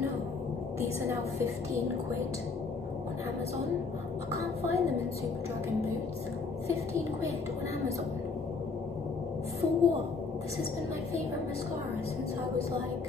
know these are now 15 quid on Amazon. I can't find them in Superdrug Boots. 15 quid on Amazon. For what? This has been my favourite mascara since I was like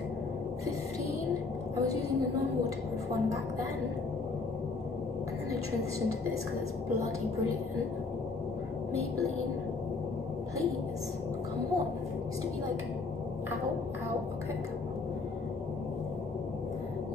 15. I was using the non-waterproof one back then. And then I transitioned to this because it's bloody brilliant. Maybelline, please, come on. It used to be like, ow, ow, okay, come on.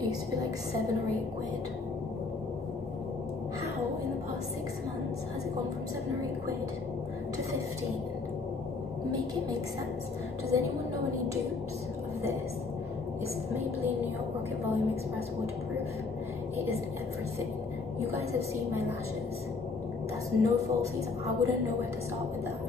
It used to be like 7 or 8 quid. How in the past 6 months has it gone from 7 or 8 quid to 15? Make it make sense. Does anyone know any dupes of this? It's Maybelline New York Rocket Volume Express Waterproof. It is everything. You guys have seen my lashes. That's no falsies. I wouldn't know where to start with that.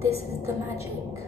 This is the magic.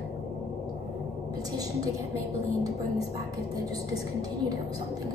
Petition to get Maybelline to bring this back if they just discontinued it or something.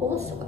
Also,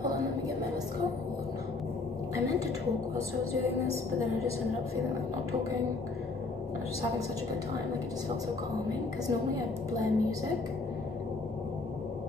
hold on, let me get my mascara on. I meant to talk whilst I was doing this, but then I just ended up feeling like not talking. I was just having such a good time, like it just felt so calming, because normally I blare music.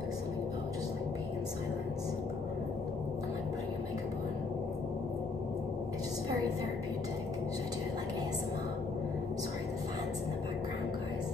There's something about just like being in silence and like putting your makeup on. It's just very therapeutic. Should I do it like ASMR? Sorry, the fans in the background, guys.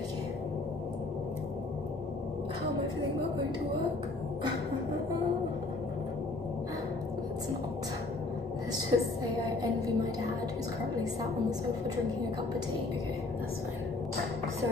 Okay. How am I feeling about going to work? Let's not. Let's just say I envy my dad, who's currently sat on the sofa drinking a cup of tea. Okay, that's fine. So,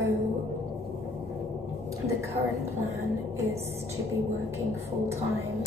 the current plan is to be working full-time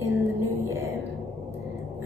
in the new year,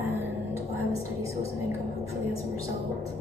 and I'll have a steady source of income hopefully as a result.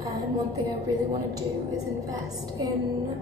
And one thing I really want to do is invest in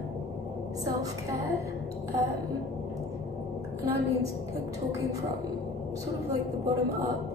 self-care, and I mean like talking from sort of like the bottom up.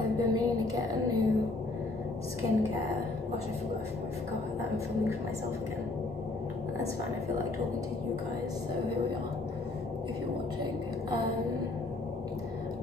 I've been meaning to get a new skincare. Gosh, I forgot that I'm filming for myself again. That's fine, I feel like talking to you guys, so here we are, if you're watching.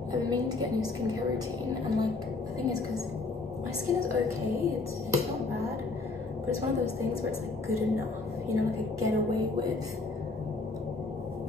I've been meaning to get a new skincare routine, and like, the thing is, because my skin is okay, it's not bad, but it's one of those things where it's like good enough, you know, like I get away with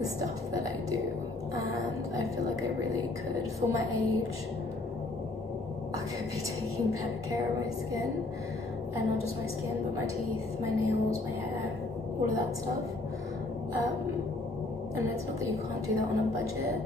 the stuff that I do, and I feel like I really could, for my age, I could be taking better care of my skin, and not just my skin, but my teeth, my nails, my hair, all of that stuff. And it's not that you can't do that on a budget,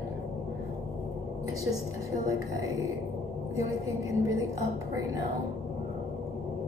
it's just I feel like the only thing I can really up right now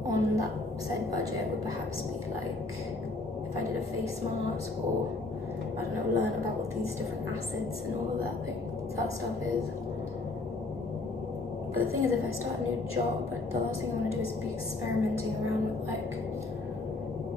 on that said budget would perhaps be like if I did a face mask, or I don't know, learn about what these different acids and all of that stuff is. But the thing is, if I start a new job, the last thing I want to do is be experimenting around with like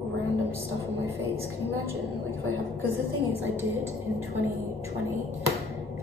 random stuff on my face. Can you imagine, like, if I have, because the thing is, I did in 2020,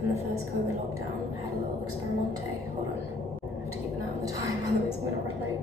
in the first COVID lockdown, I had a little experimente. Hold on, I have to keep an eye on the time, otherwise I'm gonna run late.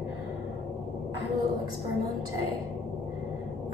I had a little experimente,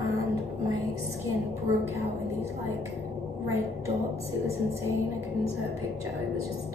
and my skin broke out in these like red dots. It was insane. I could insert a picture. It was just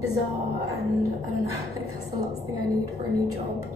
bizarre, and I don't know, like that's the last thing I need for a new job.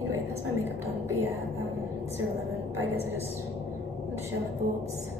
Anyway, that's my makeup done. But yeah, 011. But I guess I just want to share my thoughts.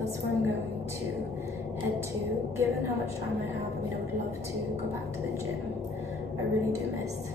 That's where I'm going to head to, given how much time I have. I mean, I would love to go back to the gym. I really do miss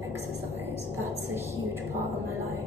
exercise. That's a huge part of my life,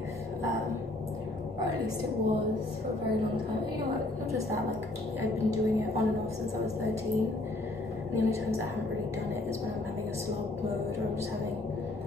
or at least it was for a very long time. You know what, not just that, like I've been doing it on and off since I was 13. And the only times I haven't really done it is when I'm having a slob mode, or I'm just having,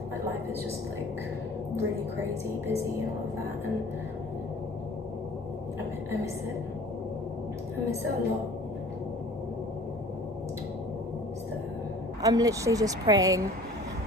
like, life is just like really crazy, busy and all of that, and I miss it. I miss it a lot. So I'm literally just praying,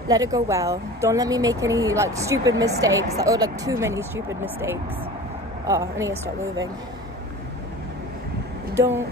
let it go well. Don't let me make any like stupid mistakes, or like too many stupid mistakes. Oh, I need to start moving. Don't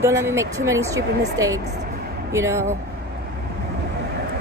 let me make too many stupid mistakes, you know.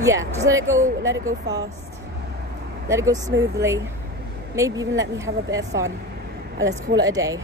Yeah, just let it go fast, let it go smoothly, maybe even let me have a bit of fun, and let's call it a day.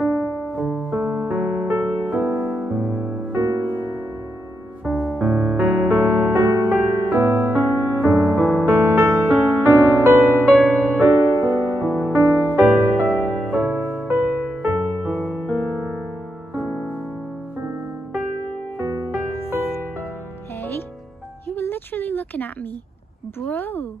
looking at me? Bro.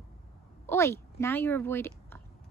Oi, now you're avoiding.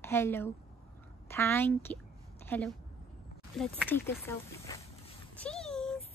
Hello. Thank you. Hello. Let's take a selfie. Cheese.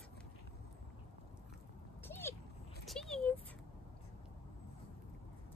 Cheese.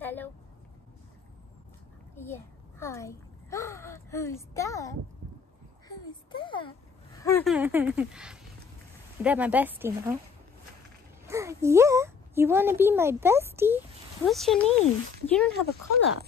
Hello. Yeah. Hi. Who's that? Who's that? They're my bestie now. Yeah, you want to be my bestie? What's your name? You don't have a collar.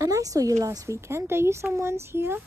And I saw you last weekend. Are you someone's here?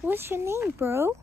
What's your name, bro?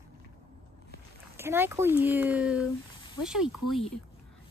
Can I call you... What shall we call you?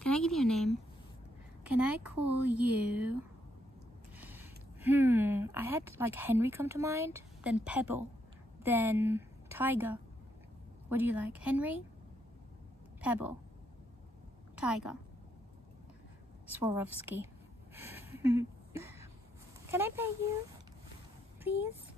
Can I give you a name? Can I call you... I had like Henry come to mind, then Pebble, then Tiger. What do you like? Henry? Pebble? Tiger? Swarovski. Can I pay you? Please?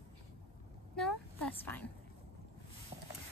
No? That's fine.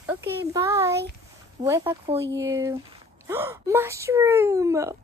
Okay, bye. What if I call you... Mushroom!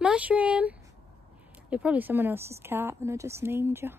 Mushroom! You're probably someone else's cat and I just named you.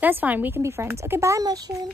That's fine, we can be friends. Okay, bye, Mushroom.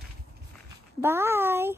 Bye.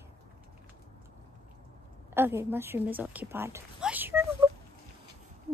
Okay, Mushroom is occupied. Mushroom!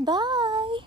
Bye.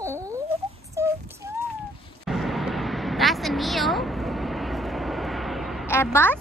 Oh, so cute. That's a Neo. A bus.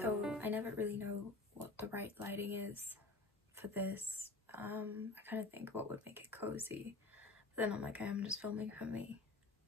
So I never really know what the right lighting is for this. I kind of think what would make it cozy, but then I'm like, I'm just filming for me,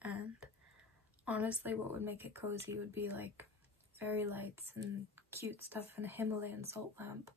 and honestly what would make it cozy would be like fairy lights and cute stuff and a Himalayan salt lamp,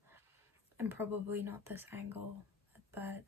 and probably not this angle. But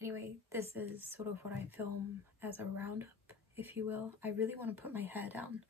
anyway, this is sort of what I film as a roundup, if you will. I really want to put my hair down.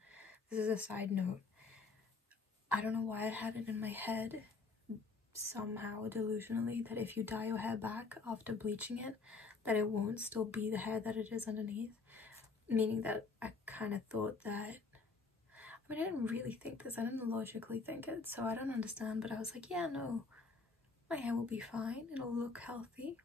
This is a side note. I don't know why I had it in my head, somehow delusionally, that if you dye your hair back after bleaching it, that it won't still be the hair that it is underneath. Meaning that I kind of thought that, I mean, I didn't really think this, I didn't logically think it, so I don't understand, but I was like, yeah, no, my hair will be fine, it'll look healthy.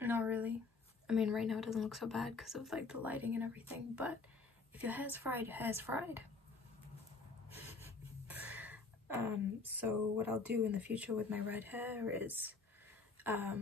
Not really. I mean, right now it doesn't look so bad because of like the lighting and everything, but if your hair's fried, your hair's fried. So what I'll do in the future with my red hair is,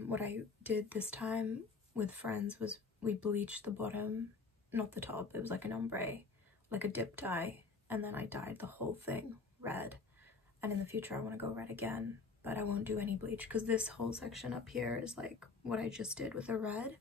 what I did this time with friends was we bleached the bottom, not the top, it was like an ombre, like a dip dye, and then I dyed the whole thing red. And in the future I want to go red again, but I won't do any bleach because this whole section up here is like what I just did with the red,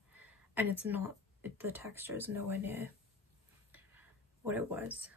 and it's not, the texture is nowhere near what it was.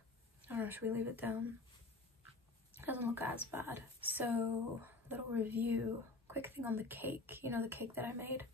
I don't know, should we leave it down? Doesn't look as bad. So, little review, quick thing on the cake. You know the cake that I made?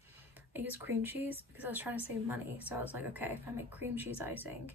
I used cream cheese because I was trying to save money. So I was like, okay, if I make cream cheese icing,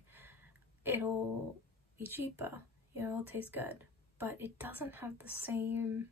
it'll be cheaper, you know, it'll taste good. But it doesn't have the same,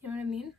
you know what I mean?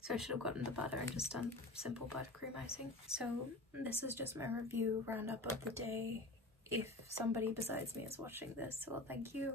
So I should have gotten the butter and just done simple buttercream icing. So this is just my review roundup of the day. If somebody besides me is watching this, well, thank you.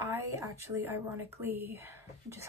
I actually, ironically, just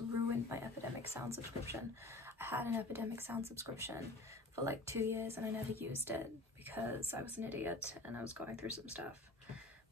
ruined my Epidemic Sound subscription. I had an Epidemic Sound subscription for like 2 years and I never used it because I was an idiot and I was going through some stuff.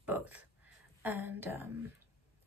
Both. And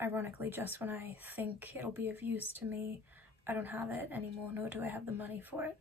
ironically, just when I think it'll be of use to me, I don't have it anymore, nor do I have the money for it.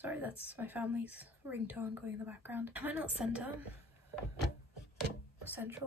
Sorry, that's my family's ringtone going in the background. Am I not central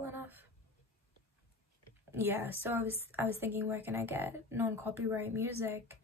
enough? Yeah, so I was thinking, where can I get non-copyright music?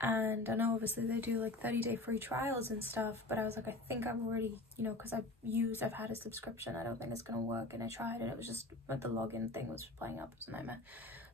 And I know obviously they do like 30-day free trials and stuff, but I was like, I think I've already, you know, because I've had a subscription, I don't think it's gonna work. And I tried and it was just, but the login thing was playing up, it was a nightmare.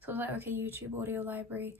So I was like, okay, YouTube audio library.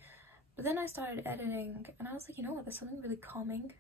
But then I started editing and I was like, you know what, there's something really calming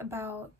about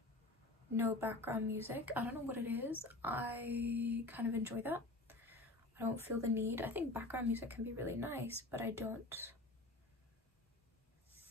no background music. I don't know what it is, I kind of enjoy that. I don't feel the need. I think background music can be really nice, but I don't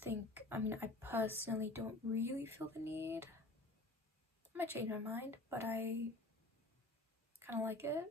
think, I mean, I personally don't really feel the need. I might change my mind, but I kind of like it.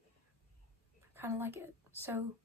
So,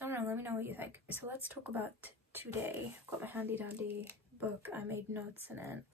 I don't know, let me know what you think. So let's talk about today. I've got my handy dandy book. I made notes in it.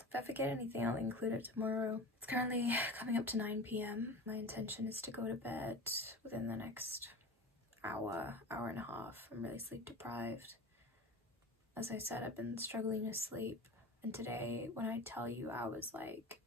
If I forget anything, I'll include it tomorrow. It's currently coming up to 9 p.m. My intention is to go to bed within the next hour and a half. I'm really sleep deprived. As I said, I've been struggling to sleep. And today, when I tell you I was like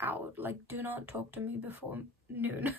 out, like do not talk to me before noon.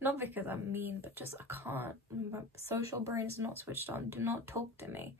Not because I'm mean, but just I can't. My social brain is not switched on. Do not talk to me.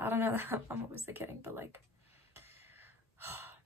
I don't know, I'm obviously kidding, but like,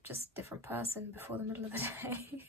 just different person before the middle of the day.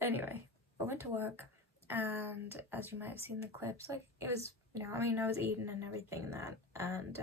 Anyway, I went to work, and as you might have seen the clips, like, it was, you know, I mean, I was eating and everything that, and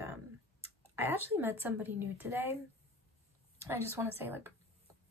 I actually met somebody new today. I just want to say, like,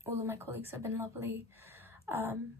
all of my colleagues have been lovely.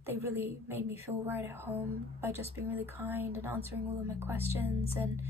They really made me feel right at home by just being really kind and answering all of my questions and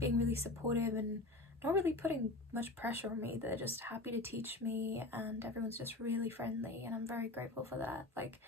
being really supportive and not really putting much pressure on me. They're just happy to teach me, and everyone's just really friendly, and I'm very grateful for that. Like,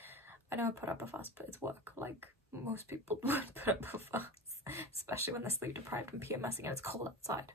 I know I put up a fuss, but it's work. Like, most people would put up a fuss, especially when they're sleep deprived and PMSing and it's cold outside.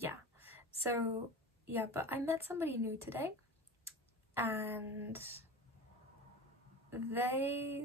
Yeah, so yeah, but I met somebody new today, and they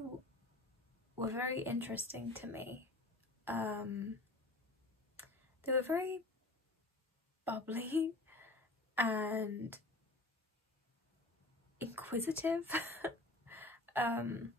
were very interesting to me. They were very bubbly and inquisitive and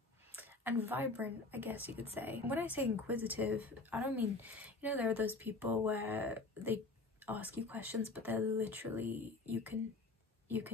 vibrant, I guess you could say. When I say inquisitive, I don't mean, you know, there are those people where they ask you questions, but they're literally, you can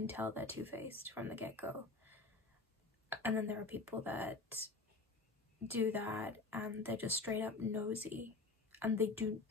tell they're two-faced from the get-go. And then there are people that do that and they're just straight up nosy, and they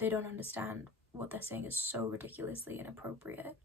don't understand what they're saying is so ridiculously inappropriate.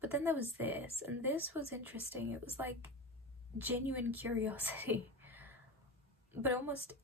But then there was this, and this was interesting. It was like genuine curiosity, but almost,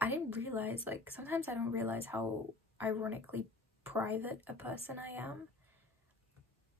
I didn't realize, like, sometimes I don't realize how ironically private a person I am.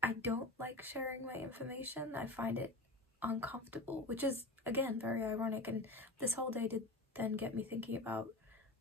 I don't like sharing my information. I find it uncomfortable, which is, again, very ironic. And this whole day did then get me thinking about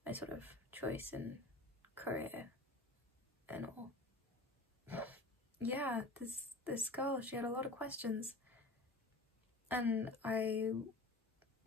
my sort of choice in career and all. Yeah, this girl, she had a lot of questions, and I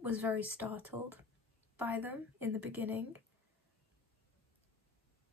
was very startled by them in the beginning,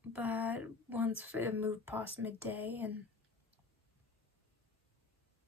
but once it moved past midday and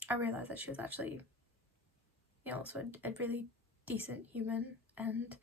I realized that she was actually, you know, also a really decent human, and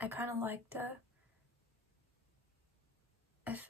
I kind of liked her.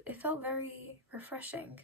It felt very refreshing,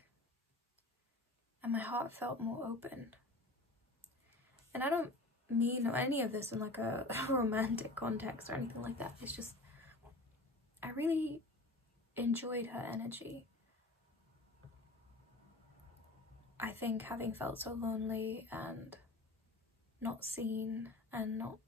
and my heart felt more open. And I don't mean any of this in like a romantic context or anything like that. It's just, I really enjoyed her energy. I think having felt so lonely and not seen and not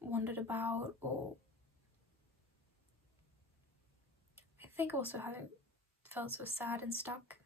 wandered about, or I think also having felt so sad and stuck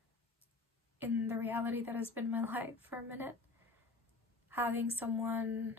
in the reality that has been my life for a minute, having someone,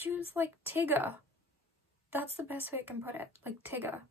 she was like Tigger. That's the best way I can put it, like Tigger.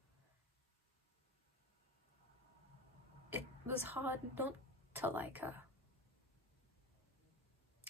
It was hard not to like her.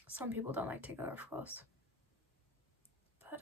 Some people don't like Tigger, of course, but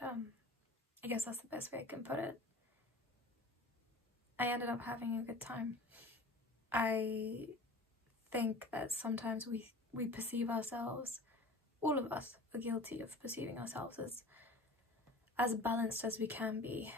I guess that's the best way I can put it. I ended up having a good time. I think that sometimes we perceive ourselves, all of us are guilty of perceiving ourselves as balanced as we can be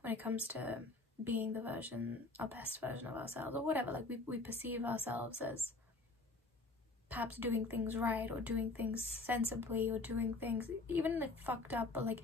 when it comes to being the version, our best version of ourselves, or whatever. Like, we perceive ourselves as perhaps doing things right, or doing things sensibly, or doing things even if fucked up, but like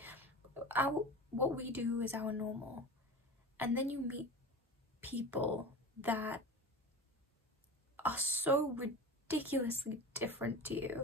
what we do is our normal. And then you meet people that are so ridiculously different to you.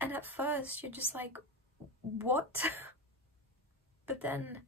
And at first you're just like, what? But then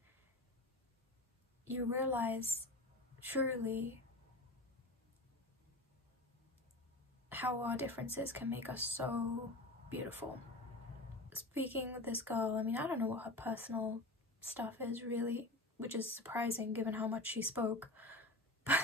you realize truly how our differences can make us so beautiful. Speaking with this girl, I mean, I don't know what her personal stuff is really, which is surprising given how much she spoke. But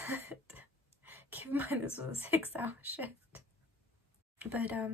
keep in mind this was a 6-hour shift. But I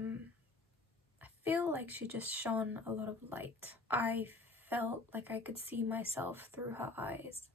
feel like she just shone a lot of light. I felt like I could see myself through her eyes.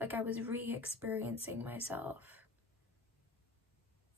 Like I was re-experiencing myself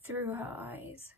through her eyes.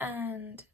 And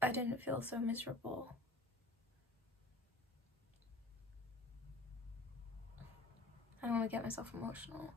I didn't feel so miserable. I don't want to get myself emotional.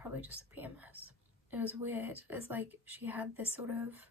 Probably just the PMS. It was weird. It's like she had this sort of,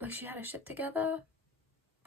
like she had her shit together,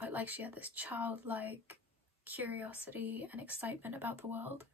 but like she had this childlike curiosity and excitement about the world.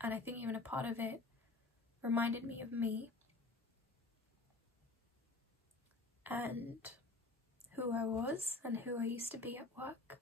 And I think even a part of it reminded me of me and who I was and who I used to be at work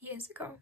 years ago.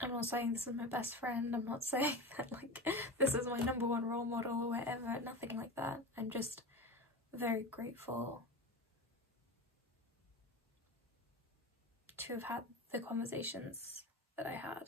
I'm not saying this is my best friend, I'm not saying that like this is my #1 role model or whatever, nothing like that. I'm just very grateful to have had the conversations that I had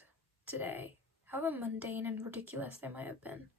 today, however mundane and ridiculous they might have been.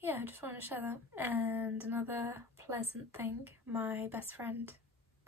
Yeah, I just wanted to share that. And another pleasant thing, my best friend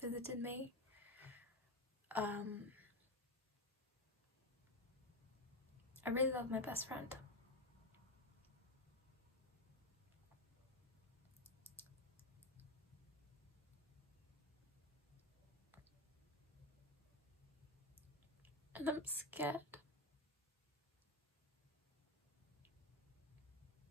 visited me. I really love my best friend. And I'm scared.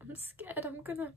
I'm scared I'm gonna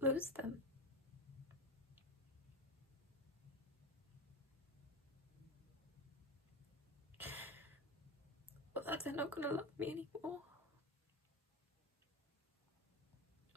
lose them. Or that they're not gonna love me anymore.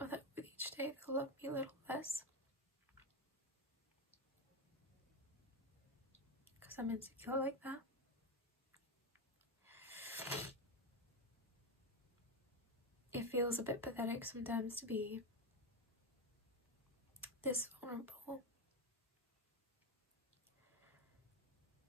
Or that with each day they'll love me a little less. Because I'm insecure like that. It feels a bit pathetic sometimes to be this vulnerable.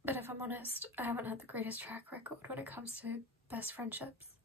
But if I'm honest, I haven't had the greatest track record when it comes to best friendships.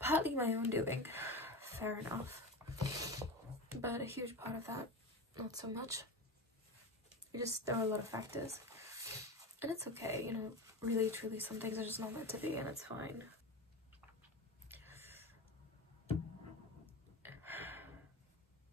Partly my own doing, fair enough. But a huge part of that, not so much. There are a lot of factors. And it's okay, you know, really, truly, some things are just not meant to be, and it's fine.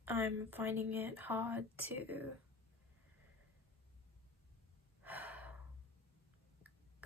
I'm finding it hard to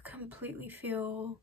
completely feel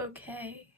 okay.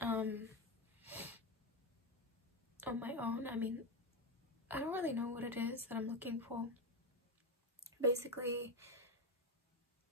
On my own. I mean, I don't really know what it is that I'm looking for. Basically,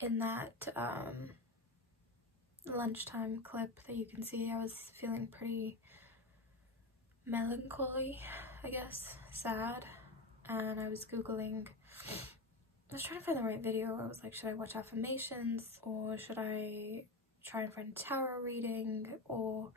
in that lunchtime clip that you can see, I was feeling pretty melancholy, I guess, sad, and I was googling, I was trying to find the right video. I was like, should I watch affirmations, or should I try and find tarot reading, or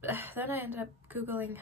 then I ended up googling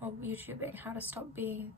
or YouTubing how to stop being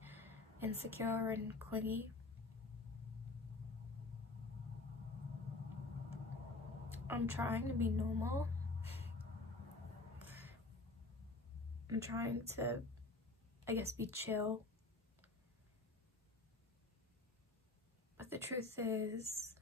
insecure and clingy. I'm trying to be normal. I'm trying to, I guess, be chill. But the truth is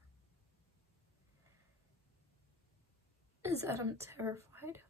that I'm terrified.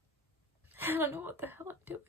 I don't know what the hell I'm doing.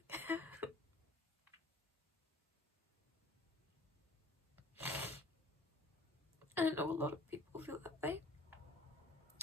I know a lot of people feel that way.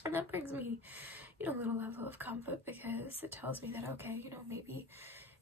And that brings me, you know, a little level of comfort, because it tells me that, okay, you know, maybe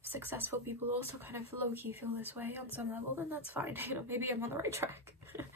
if successful people also kind of low-key feel this way on some level, then that's fine. You know, maybe I'm on the right track. But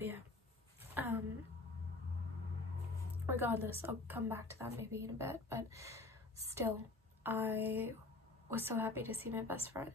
yeah. Regardless, I'll come back to that maybe in a bit, but still, I was so happy to see my best friend.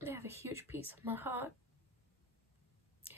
They have a huge piece of my heart,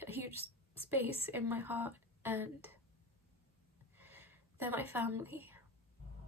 a huge space in my heart, and they're my family.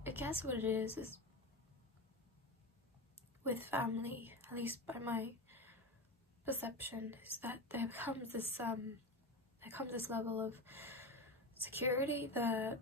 I guess what it is with family, at least by my perception, is that there comes this level of security that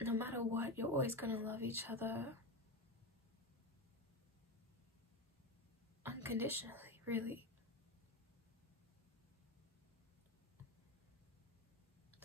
no matter what, you're always gonna love each other unconditionally, really.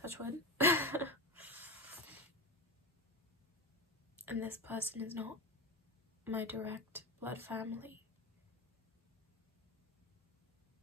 Touch wood. And this person is not my direct blood family.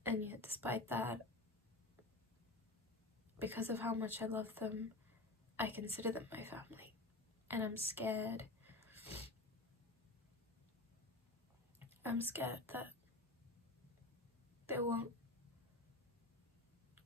And yet, despite that, because of how much I love them, I consider them my family. And I'm scared. I'm scared that they won't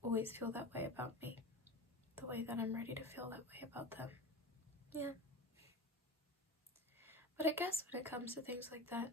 always feel that way about me, the way that I'm ready to feel that way about them. Yeah. But I guess when it comes to things like that,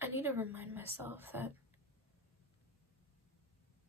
I need to remind myself that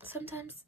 sometimes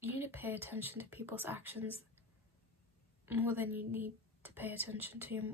you need to pay attention to people's actions more than you need to pay attention to your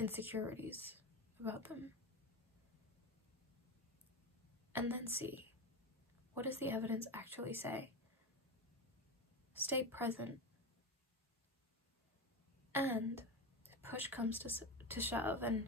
insecurities about them. And then see, what does the evidence actually say? Stay present. And if push comes to shove, and,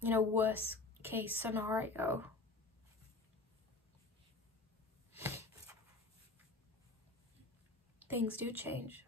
you know, worst case scenario, things do change,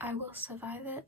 I will survive it.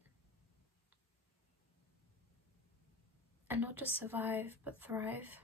And not just survive, but thrive.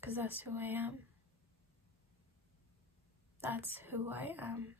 Because that's who I am. That's who I am.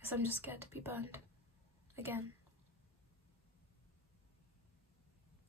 Guess I'm just scared to be burned. Again.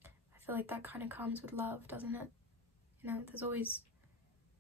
I feel like that kind of comes with love, doesn't it? You know, there's always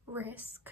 risk.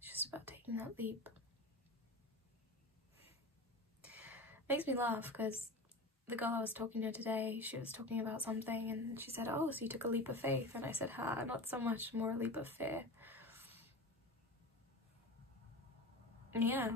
It's just about taking that leap. Makes me laugh because the girl I was talking to today, she was talking about something and she said, oh, so you took a leap of faith. And I said, not so much, more a leap of fear. And yeah,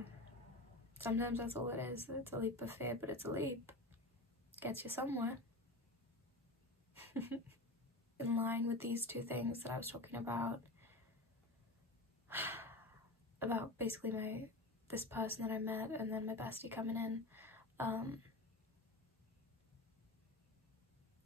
sometimes that's all it is. It's a leap of fear, but it's a leap. Gets you somewhere. In line with these two things that I was talking about basically this person that I met and then my bestie coming in,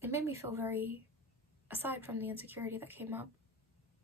it made me feel very, aside from the insecurity that came up,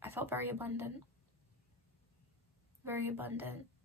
I felt very abundant,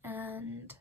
and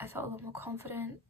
I felt a lot more confident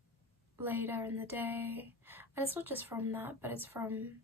later in the day. And it's not just from that, but it's from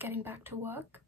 getting back to work,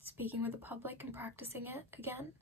speaking with the public and practicing it again.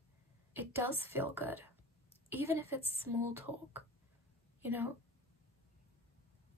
It does feel good, even if it's small talk, you know?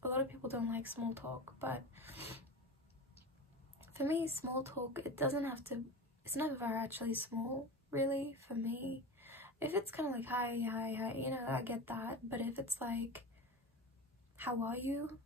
A lot of people don't like small talk, but for me, small talk, it's never actually small, really, for me. If it's kind of like, hi, you know, I get that, but if it's like, how are you?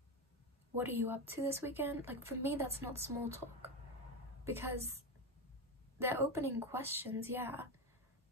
What are you up to this weekend? Like, for me, that's not small talk, because they're opening questions, yeah,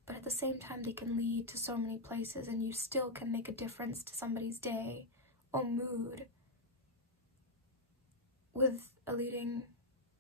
but at the same time, they can lead to so many places, and you still can make a difference to somebody's day or mood with a leading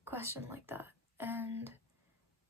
question like that. And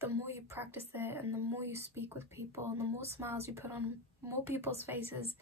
the more you practice it, and the more you speak with people, and the more smiles you put on more people's faces,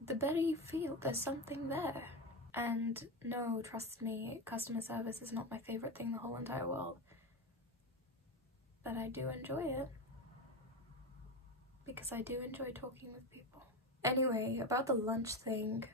the better you feel. There's something there. And no, trust me, customer service is not my favorite thing in the whole entire world. But I do enjoy it. Because I do enjoy talking with people. Anyway, about the lunch thing,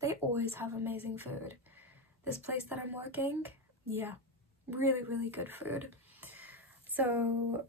they always have amazing food. This place that I'm working, yeah, really, really good food. So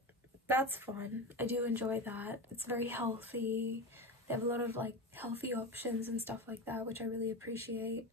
that's fun. I do enjoy that. It's very healthy. They have a lot of like healthy options and stuff like that, which I really appreciate.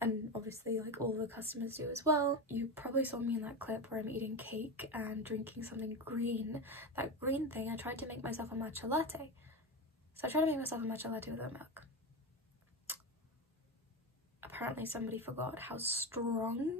And obviously like all the customers do as well. You probably saw me in that clip where I'm eating cake and drinking something green. That green thing, I tried to make myself a matcha latte. So I tried to make myself a matcha latte without milk. Apparently somebody forgot how strong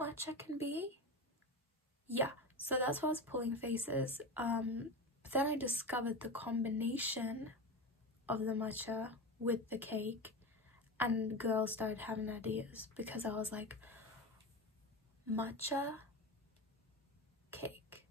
matcha can be. Yeah, so that's why I was pulling faces. But then I discovered the combination of the matcha with the cake, and girls started having ideas because I was like, matcha cake.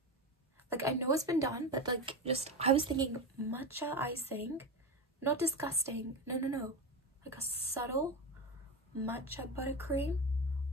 Like, I know it's been done, but like, just, I was thinking matcha icing, not disgusting, no, like a subtle matcha buttercream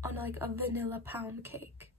on like a vanilla pound cake.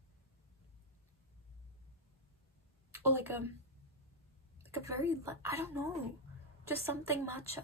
Or like a very, I don't know, just something matcha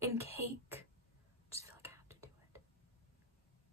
in cake. I just feel like I have to do it.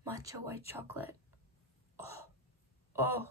Matcha white chocolate. Oh.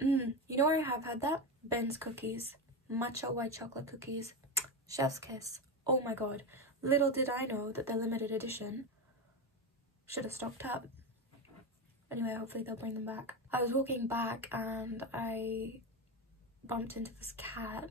You know where I have had that? Ben's cookies. Matcha white chocolate cookies. Chef's kiss. Oh my god. Little did I know that they're limited edition. Should have stocked up. Anyway, hopefully they'll bring them back. I was walking back and I bumped into this cat.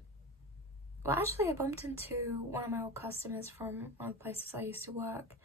Well, actually I bumped into one of my old customers from one of the places I used to work.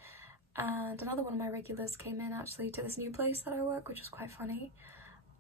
And another one of my regulars came in actually to this new place that I work, which was quite funny.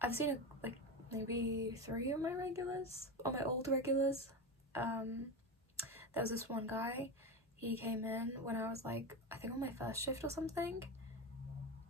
I've seen like maybe 3 of my regulars, or my old regulars. There was this one guy, he came in when I was like, I think on my first shift or something.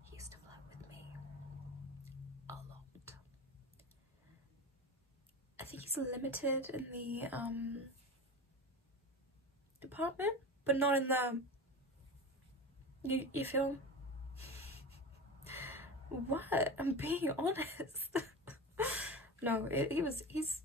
He used to flirt with me a lot. I think he's limited in the department, but not in the, you feel? What? I'm being honest. No, he's,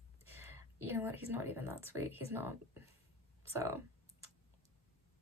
you know what, he's not even that sweet, he's not. So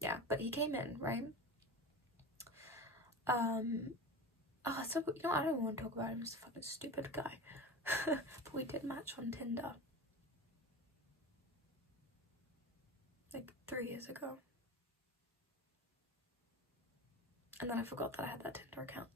yeah, but he came in, right? So you know, I don't want to talk about him, he's a fucking stupid guy. But we did match on Tinder like 3 years ago, and then I forgot that I had that Tinder account.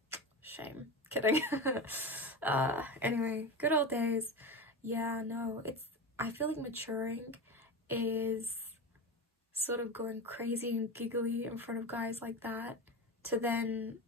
Shame. Kidding. Anyway, good old days. Yeah, no, I feel like maturing is sort of going crazy and giggly in front of guys like that, to then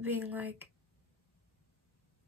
being like,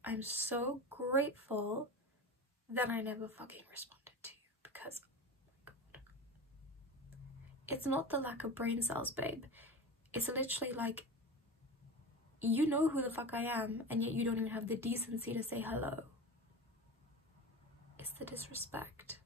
I'm so grateful that I never fucking responded to you, because oh my god, it's not the lack of brain cells, babe. It's literally like, you know who the fuck I am, and yet you don't even have the decency to say hello. It's the disrespect.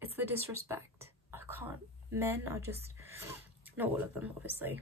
It's the disrespect. I can't. Men are just, not all of them, obviously.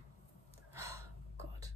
God,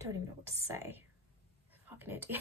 don't even know what to say. Fucking idiot.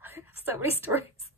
I have so many stories.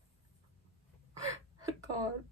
God.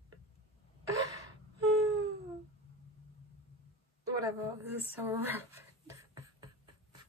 Whatever, this is so irrelevant.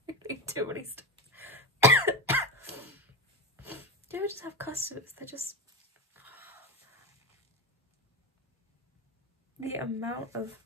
Really too many stories. Do you just have customers? They're just, the amount of,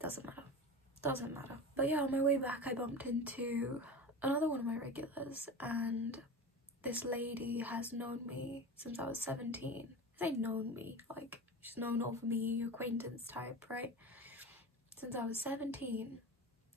doesn't matter. But yeah, on my way back I bumped into another one of my regulars, and this lady has known me since I was 17. They known me, like, she's known of me, acquaintance type, right? Since I was 17.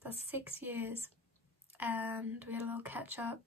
That's 6 years. And we had a little catch up,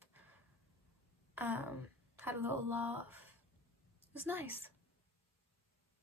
had a little laugh. It was nice.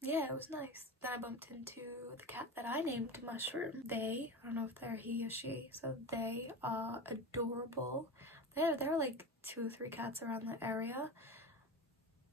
Yeah, it was nice. Then I bumped into the cat that I named Mushroom. They, I don't know if they're he or she, so they are adorable. There are like 2 or 3 cats around the area.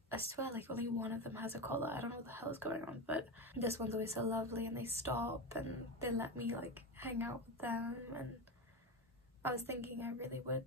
I swear like only one of them has a collar. I don't know what the hell is going on, but this one's always so lovely, and they stop and they let me like hang out with them. And I was thinking I really would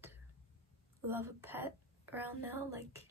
love a pet around now, like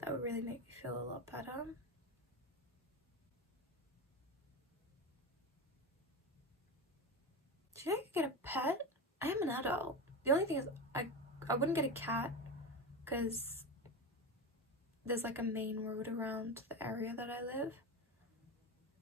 that would really make me feel a lot better. Do you think I could get a pet? I am an adult. The only thing is I wouldn't get a cat because there's like a main road around the area that I live,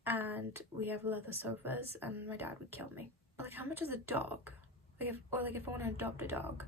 and we have leather sofas, and my dad would kill me. Like, how much is a dog? Like, if I want to adopt a dog.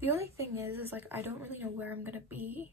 The only thing is like I don't really know where I'm gonna be.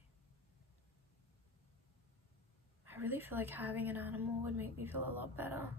I really feel like having an animal would make me feel a lot better.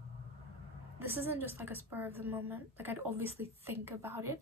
This isn't just like a spur of the moment. Like, I'd obviously think about it.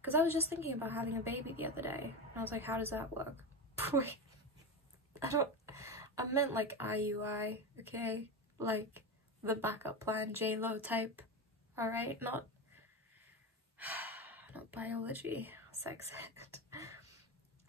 Because I was just thinking about having a baby the other day. And I was like, how does that work? Wait. I meant like IUI, okay? Like the backup plan, J-Lo type. Alright? Not biology, sex ed.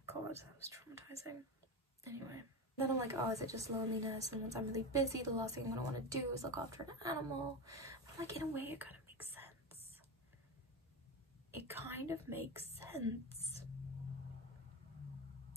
God, that was traumatizing. Anyway. Then I'm like, oh, is it just loneliness? And once I'm really busy, the last thing I'm gonna want to do is look after an animal. But I'm like, in a way, it kind of makes sense. It kind of makes sense.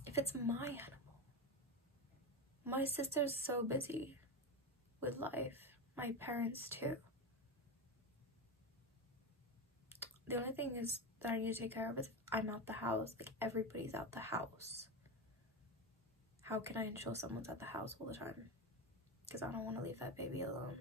If it's my animal. My sister's so busy with life. My parents too. The only thing is that I need to take care of is I'm out the house. Like, everybody's out the house. How can I ensure someone's at the house all the time? Because I don't want to leave that baby alone.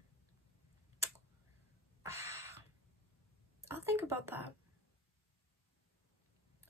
I'll think about that.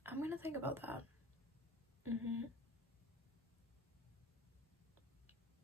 I'm gonna think about that.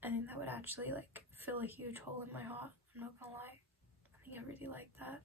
I think that would actually like fill a huge hole in my heart. I'm not gonna lie. I think I really like that.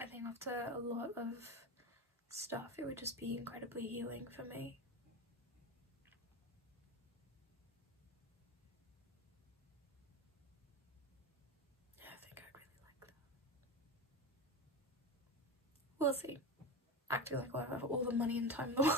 I think after a lot of stuff, it would just be incredibly healing for me. Yeah, I think I'd really like that. We'll see. Acting like I have all the money and time in the world.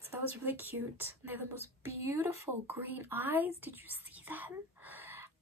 So that was really cute. They have the most beautiful green eyes. Did you see them?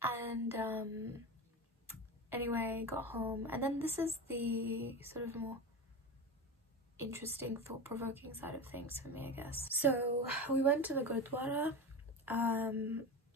And anyway, got home, and then this is the sort of more interesting, thought-provoking side of things for me, I guess. So we went to the Gurdwara. I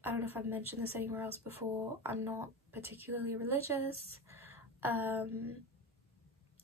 don't know if I've mentioned this anywhere else before. I'm not particularly religious.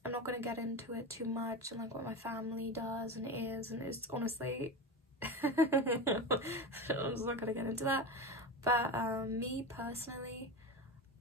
I'm not gonna get into it too much and like what my family does and is, and it's honestly I'm just not gonna get into that. But me personally,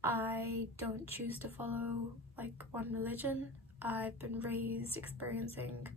I don't choose to follow like one religion. I've been raised experiencing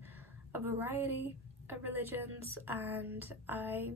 a variety of religions, and I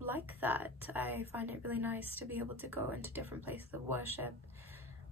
like that. I find it really nice to be able to go into different places of worship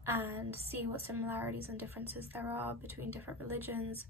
and see what similarities and differences there are between different religions.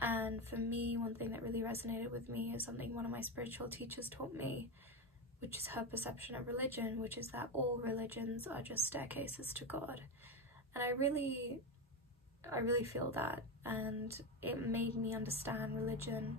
And for me, one thing that really resonated with me is something one of my spiritual teachers taught me, which is her perception of religion, which is that all religions are just staircases to God. And I really feel that, and it made me understand religion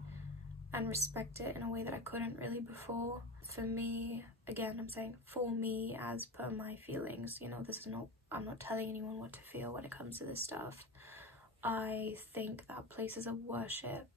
and respect it in a way that I couldn't really before. For me, again, I'm saying for me as per my feelings, you know, I'm not telling anyone what to feel when it comes to this stuff. I think that places of worship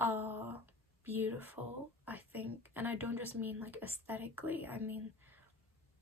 are beautiful, I think, and I don't just mean like aesthetically, I mean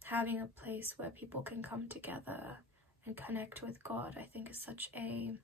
having a place where people can come together and connect with God, I think is such an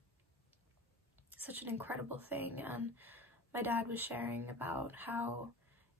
incredible thing. And my dad was sharing about how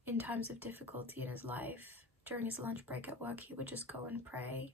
in times of difficulty in his life, during his lunch break at work, he would just go and pray.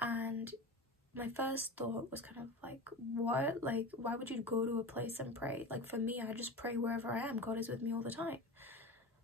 And my first thought was kind of like, what? Like, why would you go to a place and pray? Like, for me, I just pray wherever I am. God is with me all the time.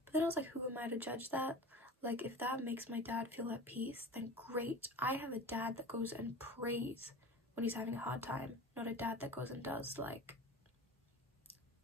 But then I was like, who am I to judge that? Like, if that makes my dad feel at peace, then great. I have a dad that goes and prays when he's having a hard time, not a dad that goes and does like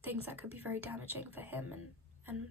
things that could be very damaging for him and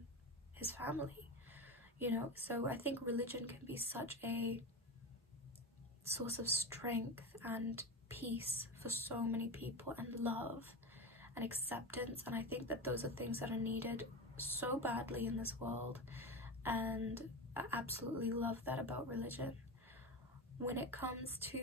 his family, you know. So I think religion can be such a source of strength and peace for so many people, and love. and acceptance, and I think that those are things that are needed so badly in this world, and I absolutely love that about religion. When it comes to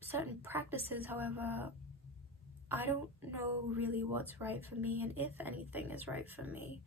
certain practices, however, I don't know really what's right for me and if anything is right for me.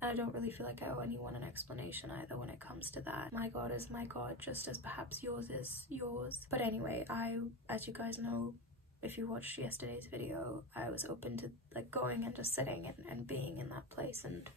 And I don't really feel like I owe anyone an explanation either when it comes to that. My God is my God, just as perhaps yours is yours. But anyway, as you guys know, if you watched yesterday's video, I was open to like going and just sitting and being in that place and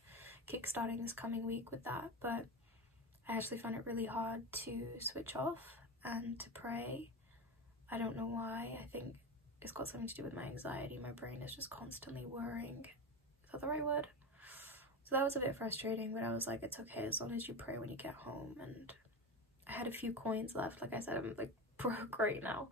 kickstarting this coming week with that. But I actually find it really hard to switch off and to pray. I don't know why. I think it's got something to do with my anxiety. My brain is just constantly worrying. Is that the right word? So that was a bit frustrating, but I was like, it's okay as long as you pray when you get home. And I had a few coins left. Like I said, I'm like broke right now.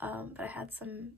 But I had some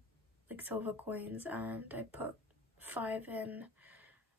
like silver coins, and I put 5 in,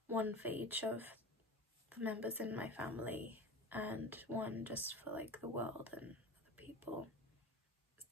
1 for each of the members in my family, and 1 just for like the world and other people.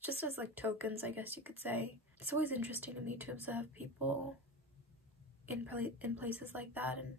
Just as like tokens, I guess you could say. It's always interesting to me to observe people in places like that, and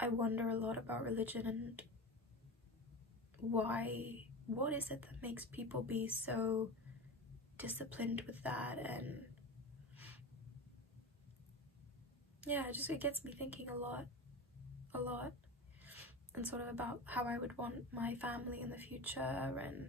I wonder a lot about religion and what is it that makes people be so disciplined with that. And yeah, it gets me thinking a lot, and sort of about how I would want my family in the future and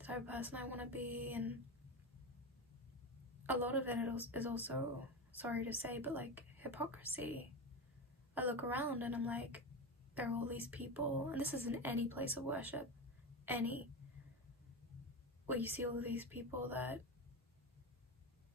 the type of person I want to be. And a lot of it is also, sorry to say, but like hypocrisy. I look around and I'm like, there are all these people, and this is in any place of worship, where you see all of these people that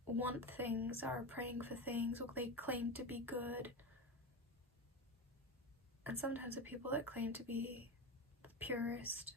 want things, are praying for things, or they claim to be good. And sometimes the people that claim to be the purest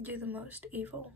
do the most evil.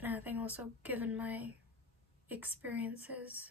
And I think also, given my experiences,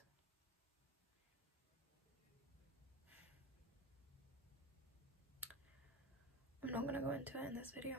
I'm not going to go into it in this video,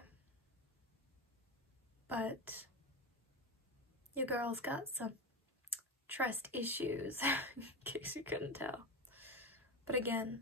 but your girl's got some trust issues, in case you couldn't tell. But again,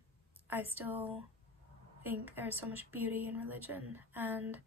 I still think there's so much beauty in religion, and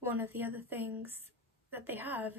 one of the other things that they have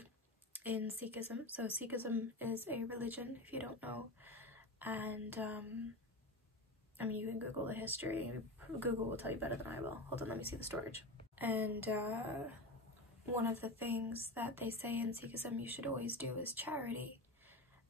in Sikhism, so Sikhism is a religion, if you don't know, and I mean, you can Google the history. Google will tell you better than I will. Hold on, let me see the storage. And one of the things that they say in Sikhism you should always do is charity.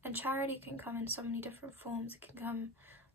And charity can come in so many different forms. It can come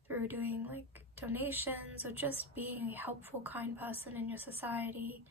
through doing like donations or just being a helpful, kind person in your society.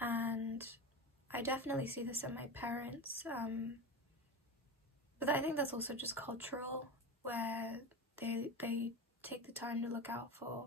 And I definitely see this in my parents. But I think that's also just cultural, where they take the time to look out for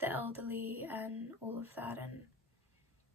the elderly and all of that, and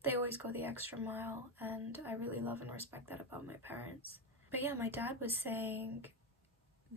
they always go the extra mile, and I really love and respect that about my parents. But yeah, my dad was saying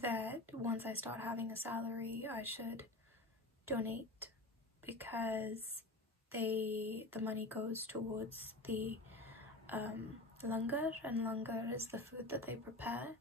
that once I start having a salary, I should donate, because the money goes towards the langar, and langar is the food that they prepare.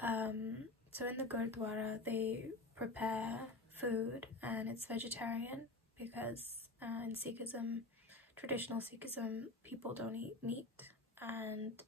So in the Gurdwara they prepare food, and it's vegetarian, because in Sikhism, traditional Sikhism, people don't eat meat, and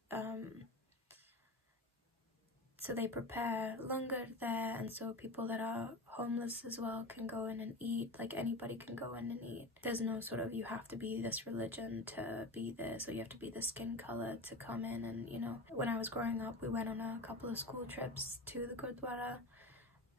so they prepare langar there, and so people that are homeless as well can go in and eat. Like anybody can go in and eat. There's no sort of, you have to be this religion to be this, or you have to be this skin color to come in. And you know, when I was growing up, we went on a couple of school trips to the Gurdwara,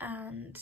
and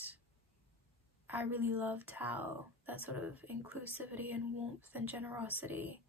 I really loved how that sort of inclusivity and warmth and generosity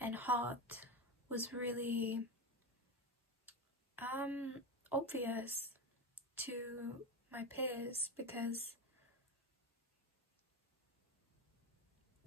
and heart was really obvious to my peers, because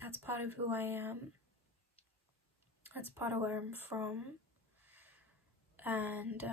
that's part of who I am. That's part of where I'm from. And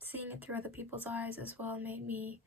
seeing it through other people's eyes as well made me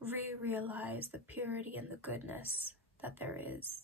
realize the purity and the goodness that there is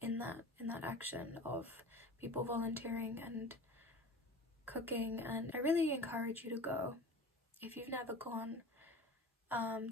in that action of people volunteering and cooking, and I really encourage you to go. If you've never gone,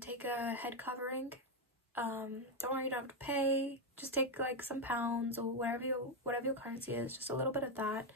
take a head covering. Don't worry, you don't have to pay. Just take like some pounds or whatever your currency is, just a little bit of that.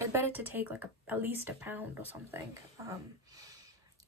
It's better to take like at least a pound or something.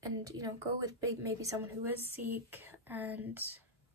And you know, go with maybe someone who is Sikh,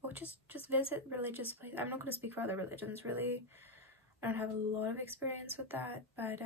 or just visit religious places. I'm not going to speak for other religions, really. I don't have a lot of experience with that, but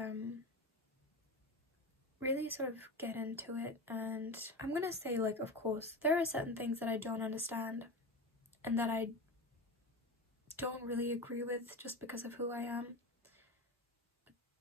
really sort of get into it. And I'm gonna say, like, of course there are certain things that I don't understand and that I don't really agree with just because of who I am.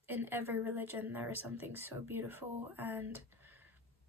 In every religion there is something so beautiful, and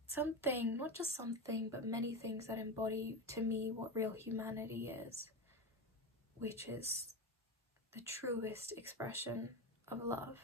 something, not just something, but many things that embody to me what real humanity is, which is the truest expression of love.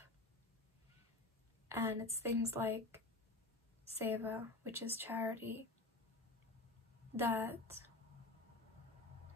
And it's things like seva, which is charity, that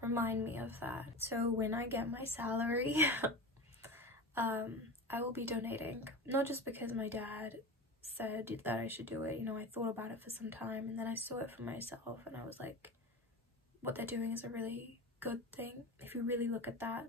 remind me of that. So when I get my salary, I will be donating, not just because my dad said that I should do it. You know, I thought about it for some time, and then I saw it for myself, and I was like, what they're doing is a really good thing. If you really look at that,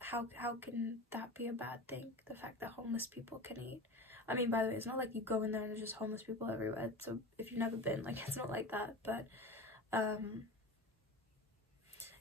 how can that be a bad thing? The fact that homeless people can eat. I mean, by the way, it's not like you go in there and there's just homeless people everywhere. So if you've never been, like, it's not like that. But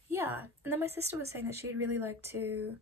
yeah. And then my sister was saying that she'd really like to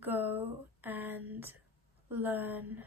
go and learn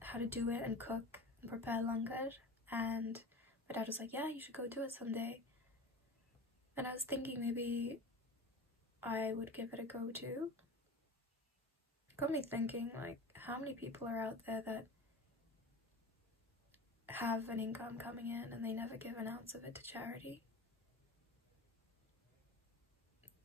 how to do it and cook and prepare langar. And my dad was like, yeah, you should go do it someday. And I was thinking maybe I would give it a go too. It got me thinking, like, how many people are out there that have an income coming in and they never give an ounce of it to charity?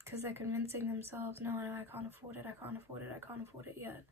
Because they're convincing themselves, no, I can't afford it, I can't afford it, I can't afford it yet.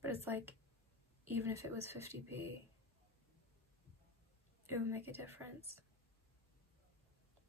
But it's like, even if it was 50p, it would make a difference.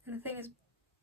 And the thing is,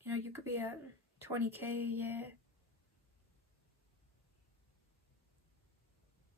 you know, you could be at 20k a year,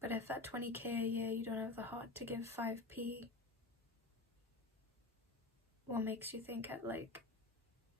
but if at 20k a year you don't have the heart to give 5p, what makes you think at like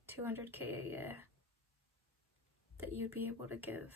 200k a year that you'd be able to give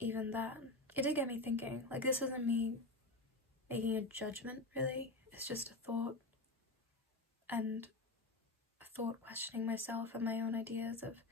even that? It did get me thinking. Like, this isn't me making a judgment, really. It's just a thought, and a thought questioning myself and my own ideas of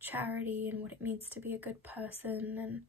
charity and what it means to be a good person. And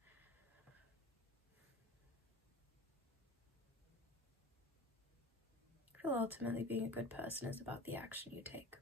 I feel ultimately being a good person is about the action you take.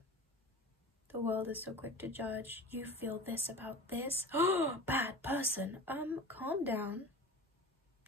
The world is so quick to judge. You feel this about this. Oh, bad person. Calm down.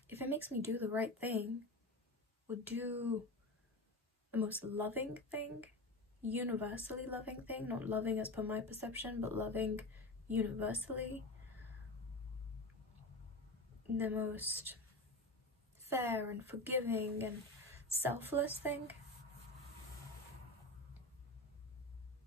If it makes me do the right thing, or do the most loving thing, universally loving thing, not loving as per my perception, but loving universally, the most fair and forgiving and selfless thing,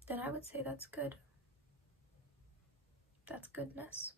then I would say that's good. That's goodness.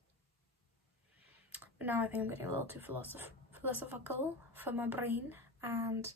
But now I think I'm getting a little too philosophical for my brain, and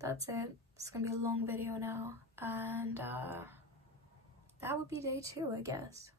that's it. It's gonna be a long video now, and that would be day 2, I guess.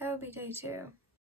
That would be day 2.